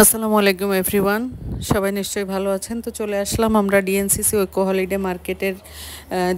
আসসালামু আলাইকুম এভরিওয়ান, সবাই নিশ্চয়ই ভালো আছেন। তো চলে আসলাম আমরা ডিএনসিসি ঐক্য হলিডে মার্কেটের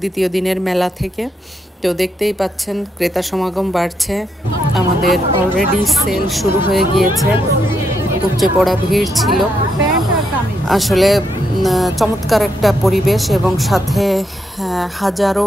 দ্বিতীয় দিনের মেলা থেকে। তো দেখতেই পাচ্ছেন ক্রেতা সমাগম বাড়ছে, আমাদের অলরেডি সেল শুরু হয়ে গিয়েছে। উপচে পড়া ভিড় ছিল আসলে। চমৎকার একটা পরিবেশ এবং সাথে হাজারো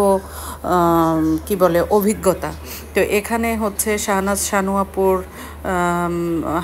কি বলে অভিজ্ঞতা। তো এখানে হচ্ছে শাহনাজ শানুয়াপুর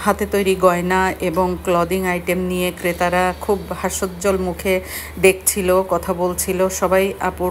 হাতে তৈরি গয়না এবং ক্লদিং আইটেম নিয়ে ক্রেতারা খুব হাস্যোজ্জ্বল মুখে দেখছিল, কথা বলছিল। সবাই আপুর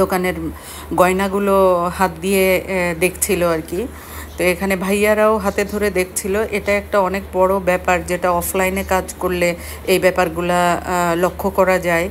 দোকানের গয়নাগুলো হাত দিয়ে দেখছিল আর কি। তো এখানে ভাইয়ারাও হাতে ধরে দেখছিল। এটা একটা অনেক বড় ব্যাপার, যেটা অফলাইনে কাজ করলে এই ব্যাপারগুলা লক্ষ্য করা যায়।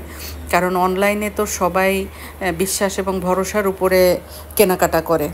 কারণ অনলাইনে তো সবাই বিশ্বাস এবং ভরসার উপরে কেনাকাটা করে,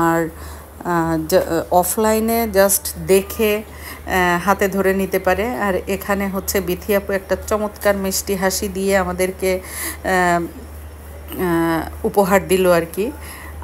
আর অফলাইনে জাস্ট দেখে হাতে ধরে নিতে পারে। আর এখানে হচ্ছে বিথি আপু একটা চমৎকার মিষ্টি হাসি দিয়ে আমাদেরকে উপহার দিল আর কি।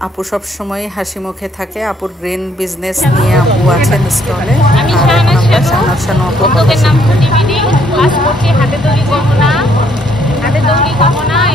আপু সবসময় হাসি মুখে থাকে। আপুর গ্রিন বিজনেস নিয়ে আপু আছেন স্টলে। আর এখন আমরা শাহনাজ শানু আপুর কথা শুনবো।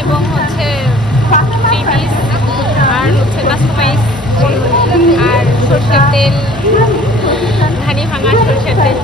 এবং হচ্ছে আর হচ্ছে কাস্টমাইজ আর সরষের তেল, ধানি ভাঙা সরষের তেল।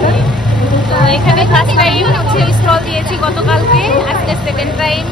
তো এখানে ফার্স্ট টাইম হচ্ছে স্টল দিয়েছি গতকালকে, আজকে সেকেন্ড দিন।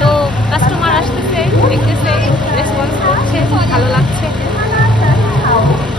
তো কাস্টমার আসতেছে, দেখতেছে, রেসপন্স করছে, ভালো লাগছে।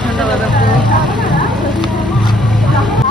ধন্যবাদ আপু।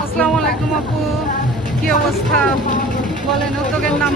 আসসালামু আলাইকুম আপু, কি অবস্থা বলেন? উদ্যোগের নাম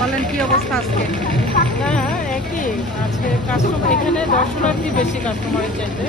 বলেন, কি অবস্থা আজকে? হ্যাঁ, একই আজকে কাস্টমার এখানে দর্শনার্থী বেশি কাস্টমারের চাইতে।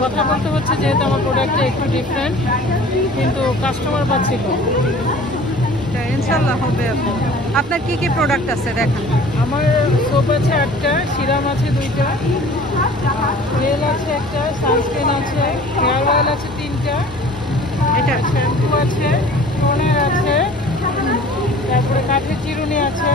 কথা বলতে হচ্ছে যেহেতু আমার প্রোডাক্টটা একটু ডিফারেন্ট, কিন্তু কাস্টমার পাচ্ছি কম। ইনশাল্লাহ হবে আপু। আপনার কি কি প্রোডাক্ট আছে দেখান? আমার সোপ আছে 8টা, সিরাম আছে 2টা, তেল আছে 1টা, সানস্ক্রিন আছে, হেয়ার অয়েল আছে 3টা, এটা শ্যাম্পু আছে, টোনার আছে, তারপরে কাঠের চিরুনি আছে,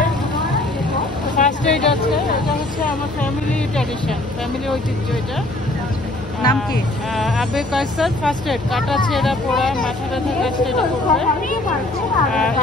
ফার্স্ট এইড আছে। এটা হচ্ছে আমার ফ্যামিলি ট্র্যাডিশন, ফ্যামিলি ঐতিহ্য। এটা নাম কি? আবে কায়সার ফার্স্ট এইড। কাটা ছেঁড়া পোড়া, মাথা ব্যথা কাজটা এটা করবে।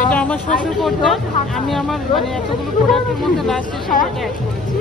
এটা আমার শ্বশুর করতেন। আমি আমার মানে এতগুলো প্রোডাক্টের মধ্যে লাস্টের সাথে এটা অ্যাড করেছি।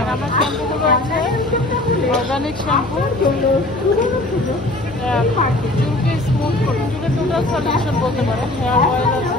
আর আমার শ্যাম্পুগুলো আছে অর্গানিক শ্যাম্পু, চুলকে স্মুথ করে, চুলের টোটাল সলিউশন বলতে পারেন। হেয়ার অয়েল আছে,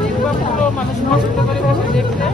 জিহ্বাগুলো মানুষ পছন্দ করে বেশি দেখতে।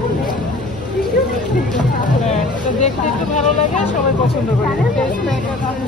এটা দেখতে একটু ভালো লাগে, সবাই পছন্দ করে। ফেস প্যাক আছে।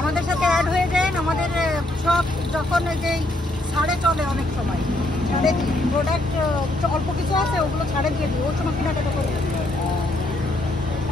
আমাদের সাথে অ্যাড হয়ে যায়। আমাদের সব যখন যে ছাড়ে চলে অনেক সময় দেখি প্রোডাক্ট অল্প কিছু আছে, ওগুলো ছাড়ে দিয়ে দিই, ওর সময় কেনাকাটা করে।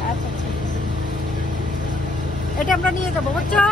আচ্ছা ঠিক আছে, এটা আমরা নিয়ে যাবো। বুঝছো,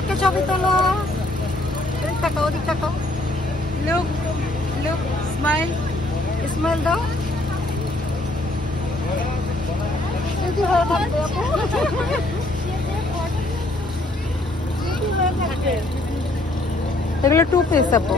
একটা ছবি তোলো, এদিক তাকাও, ওদিক তাকাও, লুক লুক, স্মাইল, স্মাইল দাও। যদি হয়ে থাকবে আপু। এগুলো 2 পিস আপু,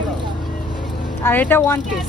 আর এটা 1 পিস।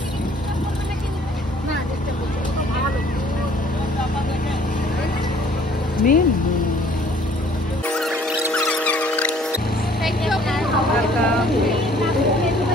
নিন।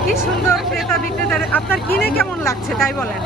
কি সুন্দর ক্রেতা বিক্রেতার। আপনার কিনে কেমন লাগছে তাই বলেন?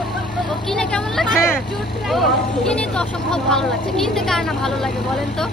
কিনে কেমন লাগছে? হ্যাঁ, কিনে তো অসম্ভব ভালো লাগছে। কিনতে কার না ভালো লাগে বলেন তো?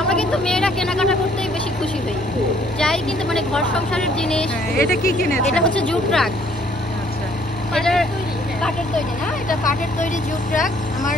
আমরা কিন্তু মেয়েরা কেনাকাটা করতেই বেশি খুশি হই, যাই কিন্তু মানে ঘর সংসারের জিনিস। এটা কি কিনেছেন? এটা হচ্ছে জুট ট্রাক। আচ্ছা, এটা কাঠের তৈরি না, এটা কাঠের তৈরি জুট ট্রাক। আমার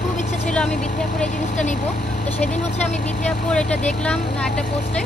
খুব ইচ্ছে ছিল আমি বিথিয়াপুর এই জিনিসটা নিব। তো সেদিন হচ্ছে আমি বিথিয়াপুর এটা দেখলাম একটা পোস্টে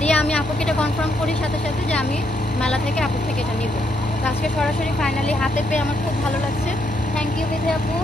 দিয়ে, আমি আপুকে এটা কনফার্ম করি সাথে সাথে যে আমি মেলা থেকে আপুর থেকে এটা নিব। তো আজকে সরাসরি ফাইনালি হাতে পেয়ে আমার খুব ভালো লাগছে। থ্যাংক ইউ বিথি আপু।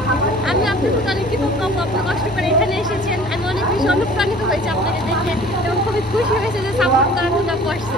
আমি আপনার প্রতি অনেক কৃতজ্ঞ আপু, আপনি কষ্ট করে এখানে এসেছেন। আমি অনেক বেশি অনুপ্রাণিত হয়েছি আপনাকে দেখে এবং খুবই খুশি হয়েছে যে সাপোর্ট করার জন্য আপু আসছে।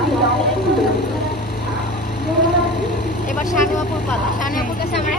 এবার শানু আপুর পালা। শানু আপুর কাছে আমার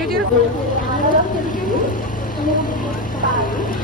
ভিডিও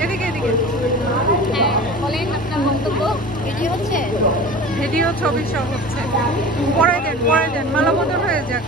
এদিকে এদিকে হ্যাঁ বলেন আপনার বক্তব্য। ভিডিও হচ্ছে ভিডিও ছবি সব হচ্ছে। পড়াই দেন মালা বদল হয়ে যাক।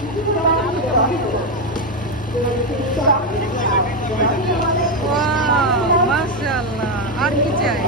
মাশাআল্লাহ, আর কি চাই?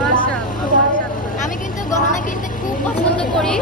মাশাআল্লাহ মাশাআল্লাহ। আমি কিন্তু গহনা কিনতে খুব পছন্দ করি।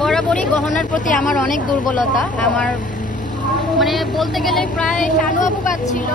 বরাবরই গহনার প্রতি আমার অনেক দুর্বলতা। আমার মানে বলতে গেলে প্রায় শানু আপু কাজ ছিল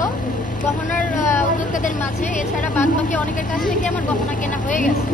গহনার উদ্যোক্তাদের মাঝে। এছাড়া বাদ বাকি অনেকের কাছ থেকে আমার গহনা কেনা হয়ে গেছে।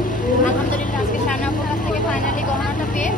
আলহামদুলিল্লাহ আজকে শানু আপুর কাছ থেকে ফাইনালি গহনাটা পেয়ে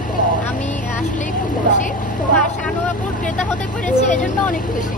আমি আসলেই খুব খুশি। আর শানু আপুর ক্রেতা হতে পেরেছি, এজন্য অনেক খুশি।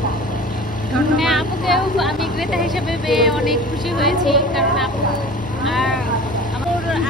হ্যাঁ আপুকেও আমি ক্রেতা হিসেবে পেয়ে অনেক খুশি হয়েছি, কারণ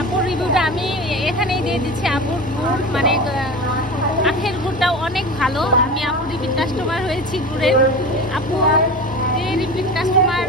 আপুর রিভিউটা আমি এখানেই দিয়ে দিচ্ছি। আপুর গুড় মানে আখের গুড়টাও অনেক ভালো। আমি আপুর রিপিট কাস্টমার হয়েছি গুড়ের। আপু যে রিপিট কাস্টমার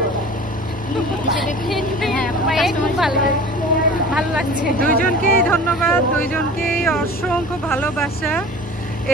খুব ভালো লাগছে। দুইজনকেই ধন্যবাদ, দুইজনকেই অসংখ্য ভালোবাসা।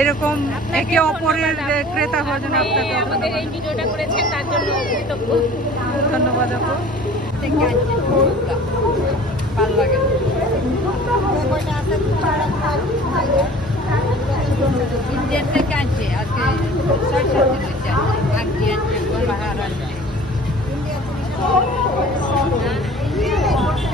এরকম একে অপরের ক্রেতা হওয়ার জন্য আপনাকে আমাদের এই ভিডিওটা করেছেন তার জন্য কৃতজ্ঞ। ধন্যবাদ আপু। ভালো লাগে। ইন্ডিয়ান থেকে আনছে আজকে 6-7 দিন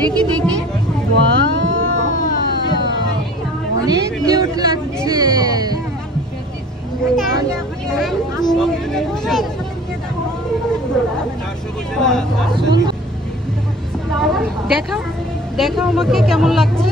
দেখি দেখি, অনেক কিউট লাগছে। দেখাও দেখাও আমাকে কেমন লাগছে।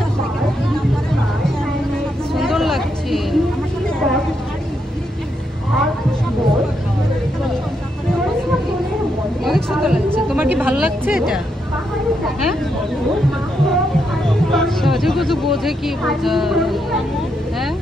সুন্দর লাগছে। অনেক সুন্দর লাগছে। তোমার কি ভালো লাগছে এটা? হ্যাঁ, সাজুগুজু বোঝে কি বোঝা। হ্যাঁ,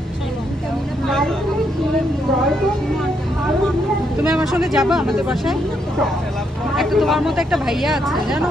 তুমি আমার সঙ্গে যাবা আমাদের বাসায়? একটা তোমার মতো একটা ভাইয়া আছে জানো।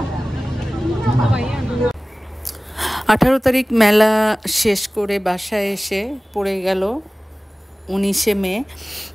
18 তারিখ মেলা শেষ করে বাসায় এসে পড়ে গেল 19শে মে।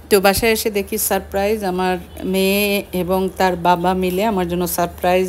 তো বাসায় এসে দেখি সারপ্রাইজ, আমার মেয়ে এবং তার বাবা মিলে আমার জন্য সারপ্রাইজ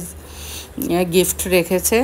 গিফট রেখেছে।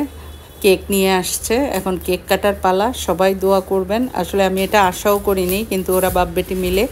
কেক নিয়ে আসছে, এখন কেক কাটার পালা। সবাই দোয়া করবেন। আসলে আমি এটা আশাও করিনি, কিন্তু ওরা বাপ বেটি মিলে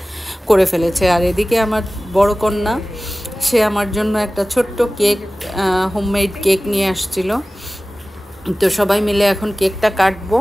করে ফেলেছে। আর এদিকে আমার বড় কন্যা, সে আমার জন্য একটা ছোট্ট কেক, হোমমেড কেক নিয়ে আসছিল। তো সবাই মিলে এখন কেকটা কাটবো।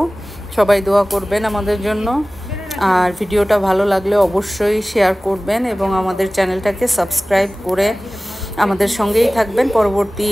সবাই দোয়া করবেন আমাদের জন্য। আর ভিডিওটা ভালো লাগলে অবশ্যই শেয়ার করবেন এবং আমাদের চ্যানেলটাকে সাবস্ক্রাইব করে আমাদের সঙ্গেই থাকবেন। পরবর্তী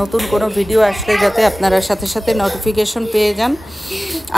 নতুন কোনো ভিডিও আসলে যাতে আপনারা সাথে সাথে নোটিফিকেশন পেয়ে যান।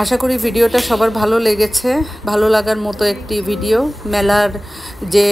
আশা করি ভিডিওটা সবার ভালো লেগেছে। ভালো লাগার মতো একটি ভিডিও। মেলার যে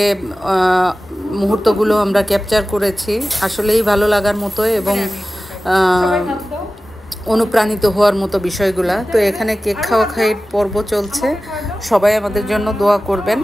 মুহূর্তগুলো আমরা ক্যাপচার করেছি আসলেই ভালো লাগার মতো এবং অনুপ্রাণিত হওয়ার মতো বিষয়গুলা। তো এখানে কেক খাওয়া খাওয়ার পর্ব চলছে। সবাই আমাদের জন্য দোয়া করবেন।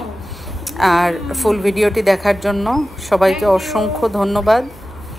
আর ফুল ভিডিওটি দেখার জন্য সবাইকে অসংখ্য ধন্যবাদ।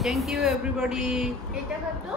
Thank you everybody. এটা কাটো,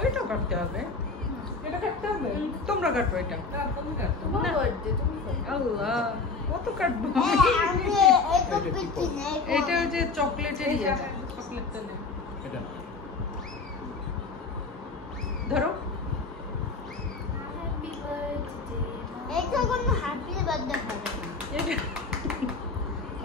ওইটা কাটতে হবে, এটা কাটতে হবে। তোমরা কাটো এটা। তুমি কাটো না, আল্লাহ কত কাটবো। এটা হচ্ছে চকলেটের ইয়ে। চকলেটটা নে, এটা ধরো।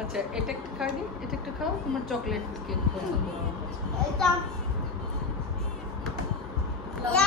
আচ্ছা, এটা একটু খাই দিই, এটা একটু খাও। তোমার চকলেট কেক পছন্দ।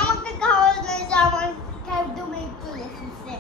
আমাকে খাওয়া যায় যে আমার একদম একটু লেগেছে।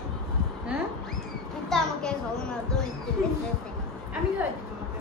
হ্যাঁ, এটা আমাকে খাওয়া না তো একটু লেগেছে। আমি খাই তোমাকে।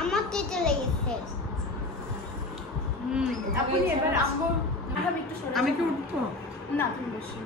আমার তিতে লেগেছে। আপনি এবার আম্মু, আমি একটু সরে। আমি কি উঠবো? না তুমি বসো।